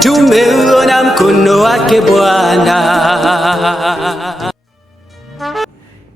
Tumeona mkono wake Bwana.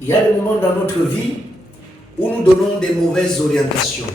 Il y a des moments dans notre vie où nous donnons des mauvaises orientations.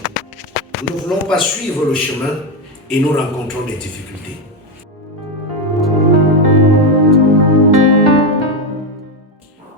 Nous ne voulons pas suivre le chemin et nous rencontrons des difficultés.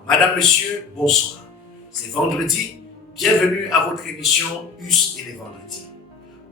Madame, Monsieur, bonsoir. C'est vendredi. Bienvenue à votre émission Us et les vendredis.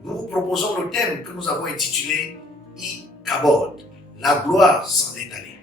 Nous vous proposons le thème que nous avons intitulé Ikabod, la gloire s'en est allée.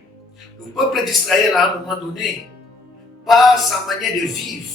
Le peuple d'Israël, à un moment donné, par sa manière de vivre,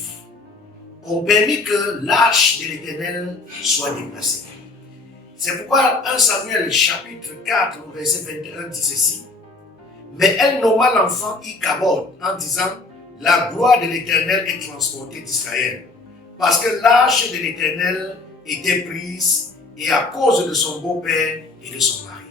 ont permis que l'arche de l'Éternel soit déplacée. C'est pourquoi 1 Samuel chapitre 4, verset 21 dit ceci. Mais elle nomma l'enfant Ikabod en disant, la gloire de l'Éternel est transportée d'Israël, parce que l'arche de l'Éternel était prise et à cause de son beau-père et de son mari.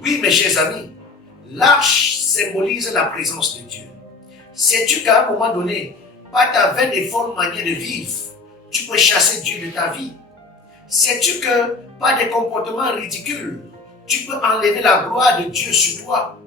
Oui, mes chers amis, l'arche symbolise la présence de Dieu. Sais-tu qu'à un moment donné, par ta vaine et folle manière de vivre, tu peux chasser Dieu de ta vie? Sais-tu que par des comportements ridicules, tu peux enlever la gloire de Dieu sur toi?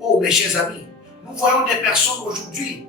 Oh, mes chers amis, nous voyons des personnes aujourd'hui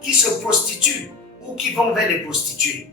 qui se prostituent ou qui vont vers les prostituées.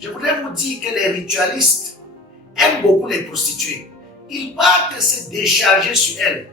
Je voudrais vous dire que les ritualistes aiment beaucoup les prostituées. Ils partent se décharger sur elles.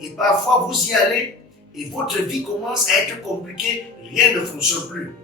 Et parfois, vous y allez et votre vie commence à être compliquée, rien ne fonctionne plus.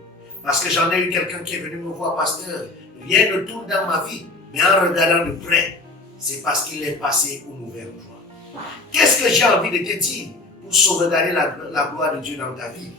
Parce que j'en ai eu quelqu'un qui est venu me voir, pasteur, rien ne tourne dans ma vie, mais en regardant de près, c'est parce qu'il est passé au mauvais endroit. Qu'est-ce que j'ai envie de te dire pour sauvegarder la gloire de Dieu dans ta vie?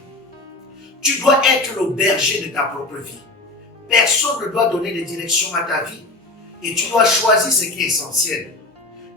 Tu dois être le berger de ta propre vie. Personne ne doit donner de direction à ta vie. Et tu dois choisir ce qui est essentiel.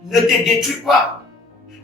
Ne te détruis pas.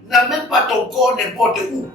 N'amène pas ton corps n'importe où.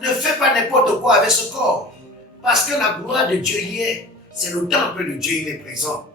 Ne fais pas n'importe quoi avec ce corps. Parce que la gloire de Dieu y est. C'est le temple de Dieu, il est présent.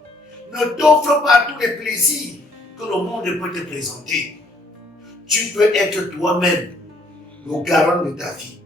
Ne t'offre pas tous les plaisirs que le monde peut te présenter. Tu peux être toi-même le garant de ta vie.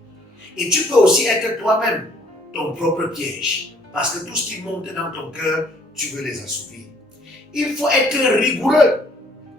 Et tu peux aussi être toi-même ton propre piège. Parce que tout ce qui monte dans ton cœur, tu veux les assouvir. Il faut être rigoureux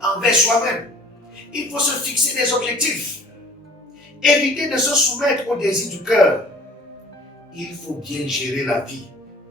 envers soi-même. Il faut se fixer des objectifs. Éviter de se soumettre aux désirs du cœur. Il faut bien gérer la vie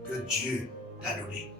que Dieu t'a donnée.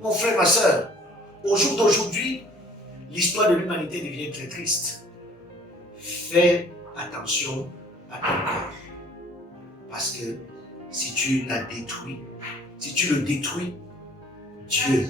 Mon frère, ma soeur, au jour d'aujourd'hui, l'histoire de l'humanité devient très triste. Fais attention à ton cœur. Parce que si tu l'as détruit, si tu le détruis, Dieu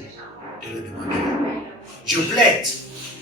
te le demandera. Je plaide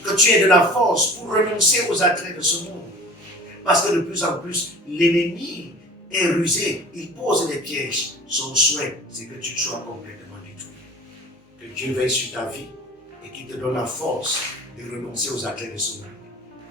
que tu aies de la force pour renoncer aux attraits de ce monde. Parce que de plus en plus, l'ennemi est rusé, il pose des pièges. Son souhait, c'est que tu sois complètement détruit. Que Dieu veille sur ta vie et qu'il te donne la force de renoncer aux attraits de ce monde.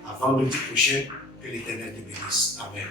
À vendredi prochain, que l'Éternel te bénisse. Amen.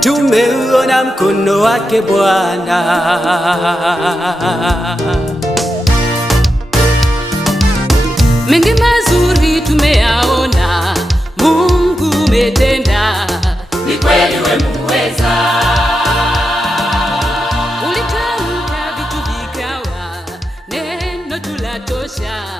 Tumeona mkono wake Bwana. Mengi mazuri tumeyaona, Mungu umetenda. Ni kweli wewe muweza. Ulitamka vitu vikawa, neno tulatosha.